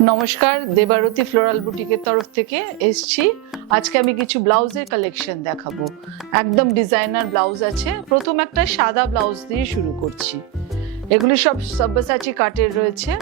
নমস্কার, দেবারতী ফ্লোরাল বুটিকের তরফ থেকে এসছি। আজকে আমি কিছু ব্লাউজের কালেকশন দেখাবো। একদম ডিজাইনার ব্লাউজ আছে। প্রথম একটা সাদা ব্লাউজ দিয়ে শুরু করছি। এগুলি সব সব্যসাচী কাটের রয়েছে,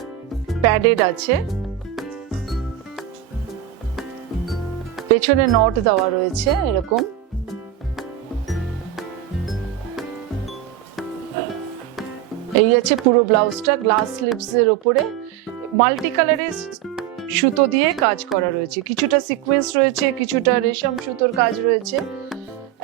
প্যাডেড আছে, পেছনে নট দেওয়া রয়েছে এরকম। এই আছে পুরো ব্লাউজটা, গ্লাস স্লিভস এর উপরে মাল্টি কালারের সুতো দিয়ে কাজ করা রয়েছে, কিছুটা সিকোয়েন্স রয়েছে, কিছুটা রেশম সুতোর কাজ রয়েছে।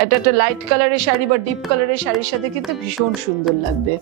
এটা একটা লাইট কালারের শাড়ি বা ডিপ কালারের শাড়ির সাথে কিন্তু ভীষণ সুন্দর লাগবে।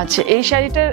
আচ্ছা, এই শাড়িটার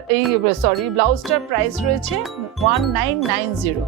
ব্লাউজটার প্রাইস রয়েছে 1990।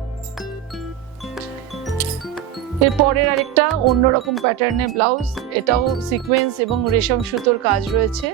এর পরের আরেকটা অন্যরকম প্যাটার্নের ব্লাউজ, এটাও সিকোয়েন্স এবং রেশম সুতোর কাজ রয়েছে।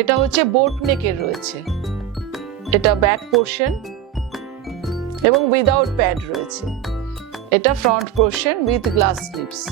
এটা হচ্ছে বোট নেকের রয়েছে, এটা ব্যাক পোর্শন এবং উইদাউট প্যাড রয়েছে। এটা front portion with glass sleeves.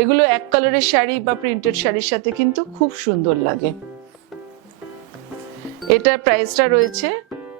এগুলো এক কালারের শাড়ি বা প্রিন্টেড শাড়ির সাথে কিন্তু খুব সুন্দর লাগে। এটার প্রাইসটা রয়েছে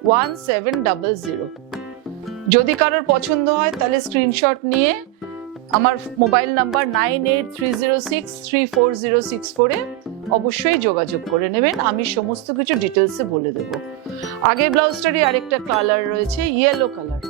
1700। যদি কারোর পছন্দ হয় তাহলে স্ক্রিনশট নিয়ে আমার মোবাইল নাম্বার 9830634064 এ অবশ্যই যোগাযোগ করে নেবেন। আমি সমস্ত কিছু ডিটেলসে বলে দেব। আগের ব্লাউজটারই আরেকটা কালার রয়েছে, ইয়েলো কালার।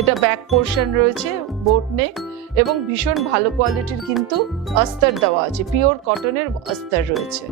এটা ব্যাক পোর্শন রয়েছে, বোট নেক এবং ভীষণ ভালো কোয়ালিটির কিন্তু অস্তর দেওয়া আছে, পিওর কটনের অস্তর রয়েছে।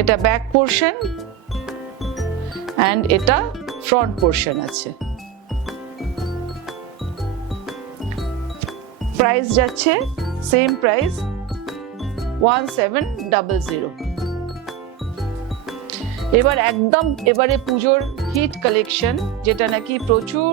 এটা ব্যাক পোর্শন অ্যান্ড এটা ফ্রন্ট পোর্শন আছে। প্রাইস যাচ্ছে সেম প্রাইস 1700। এবারে পুজোর হিট কালেকশন, যেটা নাকি প্রচুর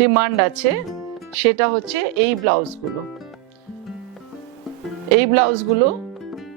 ডিমান্ড আছে, সেটা হচ্ছে এই ব্লাউজগুলো। এই ব্লাউজগুলো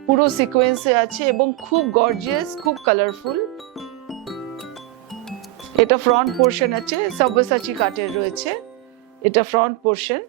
পুরো সিকোয়েন্সে আছে এবং খুব গর্জিয়াস, খুব কালারফুল। এটা ফ্রন্ট পোর্শন আছে, সব্যসাচী কাটের রয়েছে। এটা ফ্রন্ট পোর্শন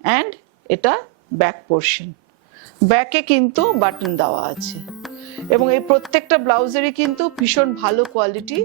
অ্যান্ড এটা ব্যাক পোর্শন। ব্যাকে কিন্তু বাটন দেওয়া আছে এবং এই প্রত্যেকটা ব্লাউজেরই কিন্তু ভীষণ ভালো কোয়ালিটি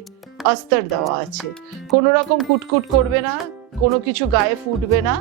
অস্তর দেওয়া আছে। কোনো রকম কুটকুট করবে না, কোনো কিছু গায়ে ফুটবে না,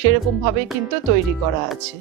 সেরকম ভাবেই কিন্তু তৈরি করা আছে।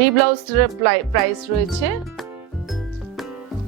এই ব্লাউজটার প্রাইস রয়েছে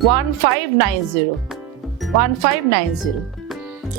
1590।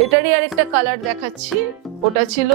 এটারই আরেকটা কালার দেখাচ্ছি, ওটা ছিল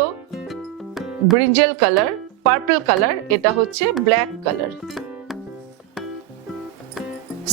ব্রিঞ্জেল কালার, পার্পল কালার, এটা হচ্ছে black colour.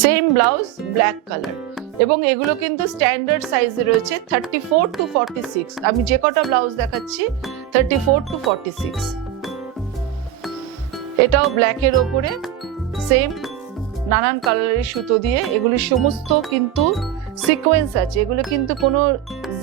Same blouse, black colour. এবং এগুলো কিন্তু স্ট্যান্ডার্ড সাইজে রয়েছে 34 to 46। আমি যে কটা ব্লাউজ দেখাচ্ছি 34 to 46। এটাও ব্ল্যাকের ওপরে সেম নানান কালারের সুতো দিয়ে, এগুলি সমস্ত কিন্তু সিকোয়েন্স আছে। এগুলো কিন্তু কোনো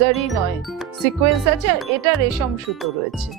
জারি নয়, সিকোয়েন্স আছে। আর এটা রেশম সুতো রয়েছে,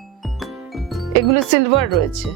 এগুলো সিলভার রয়েছে।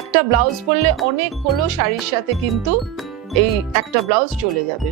একটা ব্লাউজ পরলে অনেকগুলো শাড়ির সাথে কিন্তু এই একটা ব্লাউজ চলে যাবে।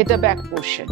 এটা ব্যাক পোর্শন।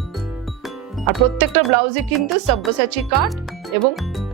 আর প্রত্যেকটা ব্লাউজে কিন্তু সব্যসাচী কাট এবং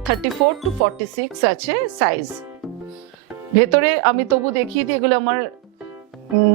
34 to 46 আছে সাইজ। ভেতরে আমি তবু দেখিয়ে দিই, এগুলো আমার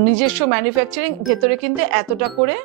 নিজস্ব ম্যানুফ্যাকচারিং। ভেতরে কিন্তু এতটা করে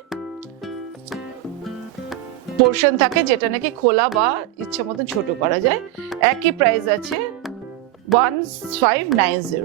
পোর্শন থাকে, যেটা নাকি খোলা বা ইচ্ছা মতন ছোট করা যায়। একই প্রাইস আছে 1590।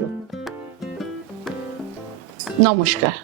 নমস্কার।